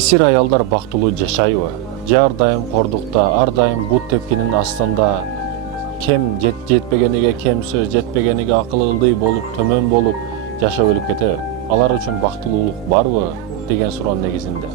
Жесир аялдар бактылуу жашайбы? Же ар дайым кордукта, ар дайым бут тепкинин астында, кем жетпегениге кем сөз, жетпегениге акыл болуп, төмөн болуп жашап өлүп кетеби? Алар үчүн бактылуулук барбы деген суроонун негизинде.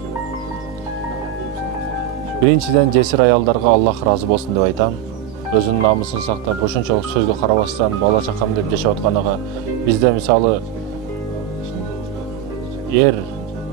Биринчиден, жесир аялдарга Аллах ыраазы болсун деп айтам. Өзүнүн намысын сактап, ошончолук сөзгө карабастан бала чакам деп жашап атканага, бизде мисалы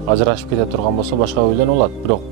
ажырашып кете турган болсо башка үйлөнүп алат, бирок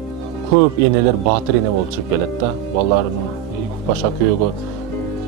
көп энелер баатыр эне болуп чыгып келет да. Балаларын башка күйөөгө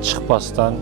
чыкпастан,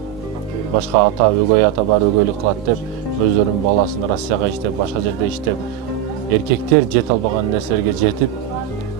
башка ата, өгөй ата бар, өгөйлүк кылат деп, өздөрүнүн баласын Россияга иштеп, башка жерде иштеп, эркектер жете албаган нерселерге жетип,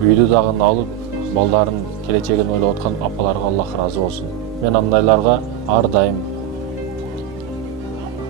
үйдү дагы алып, балдарын келечегин ойлоп аткан апаларга Аллах ыраазы болсун. Мен андайларга ар дайым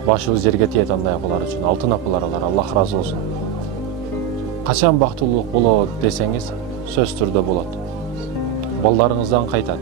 башыбыз жерге тиет, андай апалар үчүн. Алтын апалар алар, Аллах ыраазы болсун. Качан бактылуулук болот десеңиз, сөзсүз түрдө болот. Балдарыңыздан кайтат.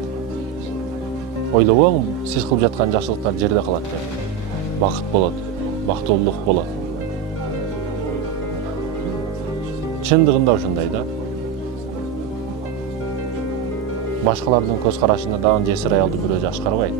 Ойлобоң, сиз кылып жаткан жакшылыктар жерде калат деп. Бакыт болот, бактылуулук болот. Чындыгында ушундай да. Башкалардын көз карашында дагы жесир аялды бирөө жакшы карабайт.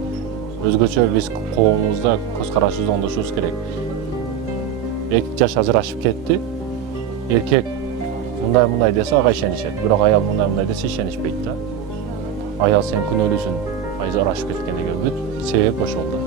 Өзгөчө биз коомубузда көз карашыбызды оңдошубуз керек. 2 жаш ажырашып кетти. Эркек мындай десе ага ишенишет, бирок аял мындай десе ишенишпейт да. Аял сен күнөөлүүсүң, ажырашып кеткениге бүт себеп ошол да.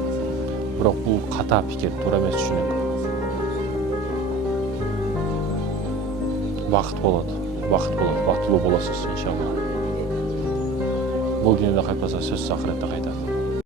Бирок бул ката пикир, туура эмес түшүнүк. Бакыт болот, бактылуу болосуз иншалла. Бул дүйнөдө кайтпаса сөзсүз акыретте кайтат.